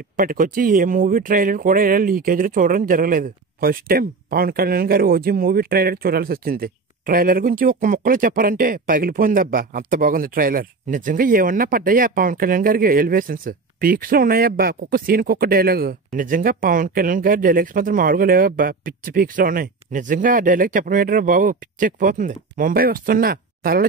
ఇప్పటికొచ్చి ఏ movie trailer కూడా ఇలా లీకేజ్లు చూడడం జరగలేదు. ఫస్ట్ టైం పవన్ కళ్యాణ్ గారి ఓజీ మూవీ ట్రైలర్ చూడాల్సి వచ్చింది. ట్రైలర్ గురించి ఒక్క ముక్కలో చెప్పాలంటే పగిలిపోయిందబ్బా, అంత బాగుంది ట్రైలర్. నిజంగా ఏమన్నా పడ్డాయా పవన్ కళ్యాణ్ గారికి ఎలివేషన్స్ పీక్స్ లో ఉన్నాయబ్బా. ఒక్కొక్క సీన్ ఒక్కొక్క డైలాగ్. నిజంగా పవన్ కళ్యాణ్ గారి డైలాగ్స్ మాత్రం మామూలుగా లేవబ్బా, పిచ్చి పీక్స్ లో ఉన్నాయి. నిజంగా ఆ డైలాగ్ చెప్పడం ఏంటో బాబు, పిచ్చెక్కిపోతుంది. ముంబై వస్తున్నా, తలలో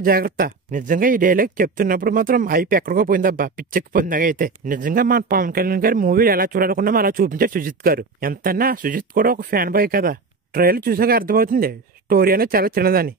జాగ్రత్త. నిజంగా ఈ డైలాగ్ చెప్తున్నప్పుడు మాత్రం అయిపోయి ఎక్కడికో పోయిందబ్బా, పిచ్చెక్కిపోయింది. అయితే నిజంగా మన పవన్ కళ్యాణ్ గారి మూవీలు ఎలా చూడాలనుకున్నాం అలా చూపించారు సుజిత్ గారు. ఎంతన్నా సుజిత్ కూడా ఒక ఫ్యాన్ బాయ్ కదా. ట్రైలర్ చూసాక అర్థమవుతుంది స్టోరీ అనేది చాలా చిన్నదని.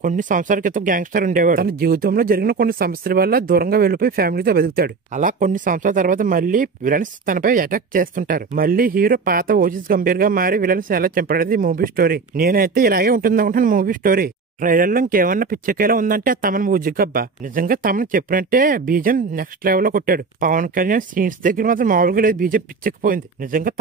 కొన్ని సంవత్సరాల క్రితం గ్యాంగ్స్టర్ ఉండేవాడు. తన జీవితంలో జరిగిన కొన్ని సమస్యల వల్ల దూరంగా వెళ్లిపోయి ఫ్యామిలీతో బతుకుతాడు. అలా కొన్ని సంవత్సరాల తర్వాత మళ్ళీ విలన్స్ తనపై అటాక్ చేస్తుంటారు. మళ్ళీ హీరో పాత ఓజీస్ గంభీర్ గా మారి విలన్స్ ఎలా చంపడేది మూవీ స్టోరీ. నేనైతే ఇలాగే ఉంటుంది అనుకుంటున్నాను మూవీ స్టోరీ. ట్రైలర్ లో ఇంకేమన్నా పిచ్చకేలా ఉందంటే తమన్ మ్యూజిక్ అబ్బా. నిజంగా తమన్ చెప్పినట్టే బీజం నెక్స్ట్ లెవెల్ లో కొట్టాడు. పవన్ కళ్యాణ్ సీన్స్ దగ్గర మాత్రం మామూలుగా లేదు, బీజం పిచ్చకపోయింది. నిజంగా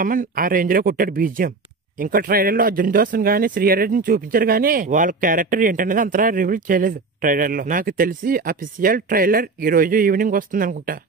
తమన్ ఆ రేంజ్ లో కొట్టాడు బీజం. ఇంకా ట్రైలర్ లో అర్జున్ దోసన్ గానీ శ్రీయారెడ్డిని చూపించారు గానీ వాళ్ళ క్యారెక్టర్ ఏంటనేది అంతలా రివీల్ చేయలేదు ట్రైలర్ లో. నాకు తెలిసి అఫీషియల్ ట్రైలర్ ఈ రోజు ఈవినింగ్ వస్తుంది అనుకుంటా.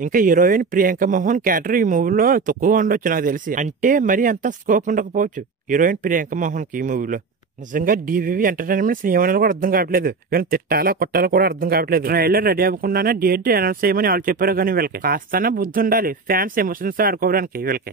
ఇంకా హీరోయిన్ ప్రియాంక మోహన్ క్యారెక్టర్ ఈ మూవీలో తక్కువ ఉండొచ్చు నాకు తెలిసి. అంటే మరి అంత స్కోప్ ఉండకపోవచ్చు హీరోయిన్ ప్రియాంక మోహన్ కి ఈ మూవీలో. నిజంగా డివివి ఎంటర్టైన్మెంట్స్ ఏమన్నా కూడా అర్థం కావట్లేదు. వీళ్ళని తిట్టాలా కొట్టాలా కూడా అర్థం కావట్లేదు. ట్రైలర్ రెడీ అవ్వకుండానే డేట్ అనౌన్స్ చేయమని వాళ్ళు చెప్పారు కానీ వీళ్ళకి కాస్త బుద్ధి ఉండాలి ఫ్యాన్స్ ఎమోషన్స్ ఆడుకోవడానికి. వీళ్ళకి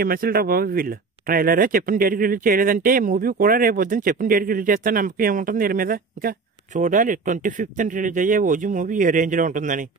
ఎమోషనల్ రా బాబు వీళ్ళు. ట్రైలరే చెప్పిన డేట్కి రిలీజ్ చేయలేదంటే మూవీ కూడా రేపు వద్దని చెప్పిన డేట్కి రిలీజ్ చేస్తాను నమ్మకం ఏముంటుంది వీళ్ళ మీద. ఇంకా చూడాలి 25th రిలీజ్ అయ్యే ఓజీ మూవీ ఏ రేంజ్ లో ఉంటుందని.